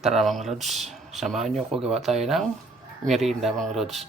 Tara mga lods, samahan nyo ko gawa tayo ng merienda mga lods.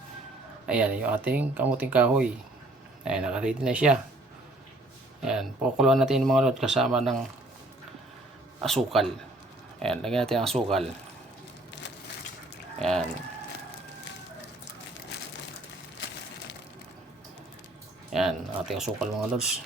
Ayan yung ating kamuting kahoy. Ayan, nakaready na siya. Ayan, pukuluan natin mga lods kasama ng asukal. Ayan, lagyan natin ang asukal. Ayan. Ayan, ating asukal mga lods.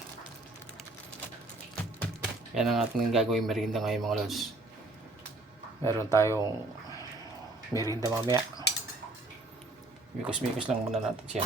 Yan ang ating gagawin merienda ngayon mga lods. Meron tayong merienda mamaya. Mikos-mikos lang muna natin siya.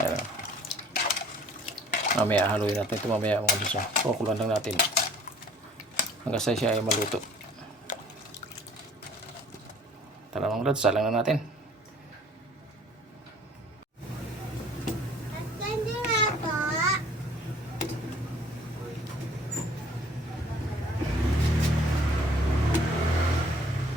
Ayan. Mamaya haluin natin ito mamaya mga lods. Kukuluan lang natin hanggang sa siya ay maluto. Tara mga lods, salang na natin.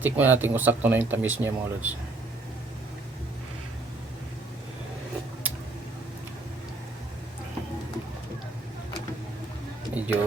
Check mo natin kung sakto na yung tamis niya mga lods. Medyo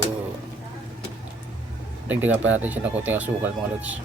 dagdagan pa natin siya ng konting asukal mga lods.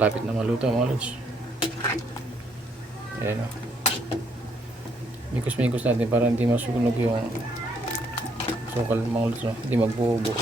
Lapit na maluto mga lods. Ayan o. Mikos-mikos natin para hindi masunog yung sukal mga lods, no? Hindi magbuo-buo.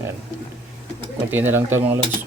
Ayan. Kunti na lang ito mga lods.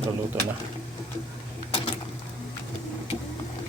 Luluto na.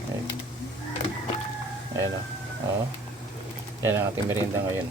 Ayan. Ayan o. Oh. Ayan ang ating merienda ngayon.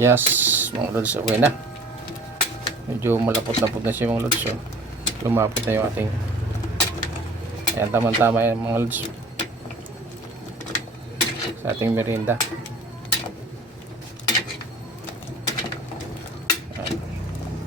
Yes, mga lods, okay na. Medyo malapot-lapot na siya mga lods. So, lumapot na yung ating. Ayan, tama-tama yan mga lods sa ating merienda.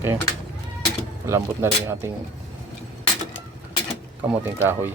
Okay, malambot na rin yung ating kamuting kahoy.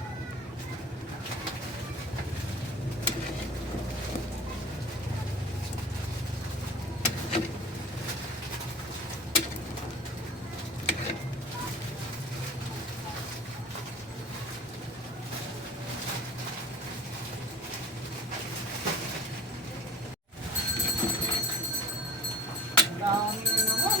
Dami na naman.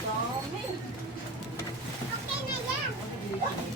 Dami. Okay na yan.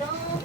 Dami.